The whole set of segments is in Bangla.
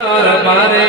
দরবারে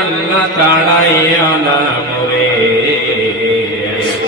আল্লাহ তাড়াইও না মোরে,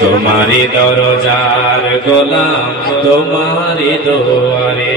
তোমারি দরজার গোলাম তোমারি দুয়ারে।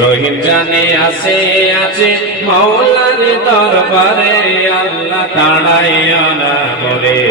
রহিম জানে আছে আছে মাওলার দরবারে আল্লাহ তাড়াইও না মোরে,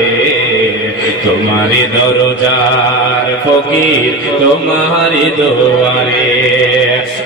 তোমারি দরজার ফকির তোমারি দুয়ারে।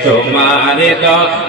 তোমারি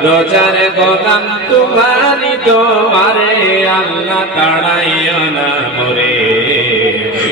দরজার গোলাম তোমারি দুয়ারে আল্লাহ তাড়াইও না মোরে,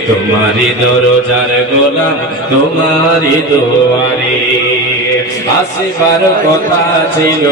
তোমারি দরজার গোলাম তোমারি দুয়ারে। আসিবার কথা ছিল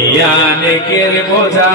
ইয়ানেকের বোঝা,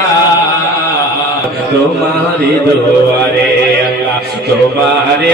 তোমারি দুয়ারে আল্লাহ তোমারি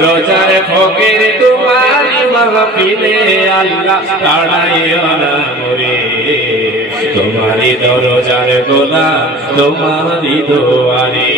দরজার ফকির তোমারি মাহফিলে আল্লাহ তাড়াইও না মোরে, তোমারি দরজার গোলাম তোমারি দুয়ারে।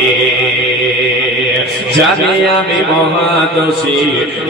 জানি আমি মহাদোষী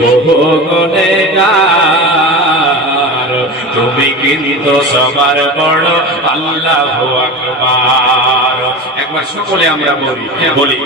বহু গুনেহগার, তুমি কিন্তু সবার বড় আল্লাহু আকবার। একবার সকলে আমরা বলি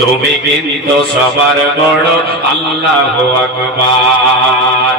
তুমি কিন্তু সবার বড় আল্লাহু আকবার।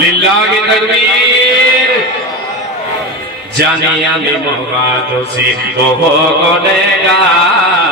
লিল্লাহি তাকবীর। জানি আমি মহাদোষী বহু গুনেহগার,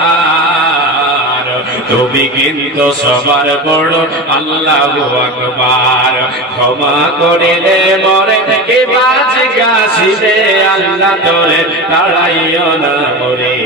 তুমি কিন্তু সবার বড় আল্লাহু আকবার। ক্ষমা করিলে মরে কে বাঁচে গাছিবে আল্লাহ তোরে তাড়াইও না মোরে,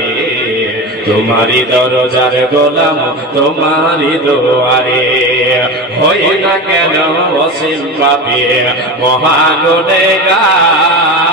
তোমারি দরজার গোলাম তোমারি দুয়ারে। হয় না কেন অসীম পাপী মহা গুনেহগার,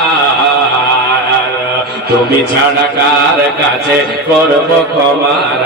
তুমি ছাড়া কার কাছে করব ক্ষমার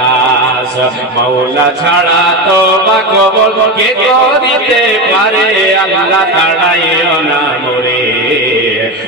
আশ। মাওলা ছাড়া তোমা কবুল কে করিতে পারে আল্লাহ তাড়াইও না মোরে,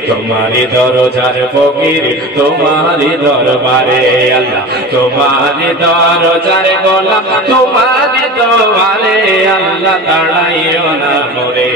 তোমারি দরজার ফকির তোমারি দরবারে আল্লাহ তোমারি দরজার গোলাম তোমারি দুয়ারে আল্লাহ তাড়াইও না মোরে,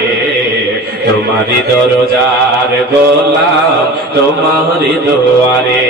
তোমারি দরজার গোলাম তোমারি দুয়ারে।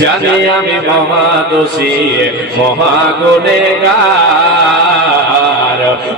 জানি আমি মহাদোষী মহা গুনেহগার,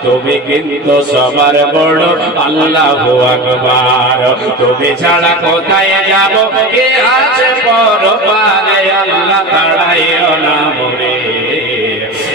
তুমি কিন্তু সবার বড় আল্লাহু আকবার। তুমি ছাড়া কোথায় যাব কে আছে পরপারে আল্লাহ তাড়াইও না মোরে,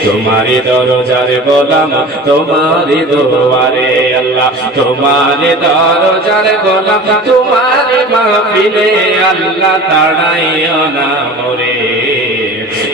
তোমারি দরজার গোলাম তোমারি দুয়ারে আল্লাহ তোমারি দরজার গোলাম তোমারি মাহফিলে আল্লাহ তাড়াইও না মোরে,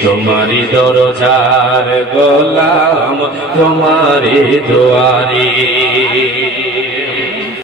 তোমারি দরজার গোলাম তোমারি দুয়ারে।